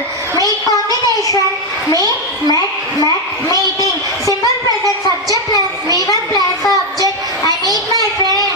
plural. Meet combination. Meet, met, met, meeting. Simple present subject plus V1 plus object. I meet my friend.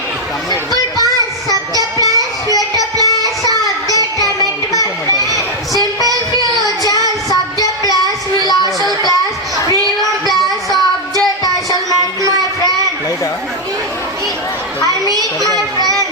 Simple past subject plus future plus object. I met my friend. Simple future subject plus will also plus V1 plus object. I shall meet my friend. I meet my friend.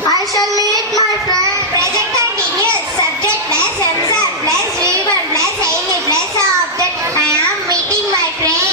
I shall meet my friend. Present continuous subject plus MSA plus V1 plus any plus object. I am meeting my friend.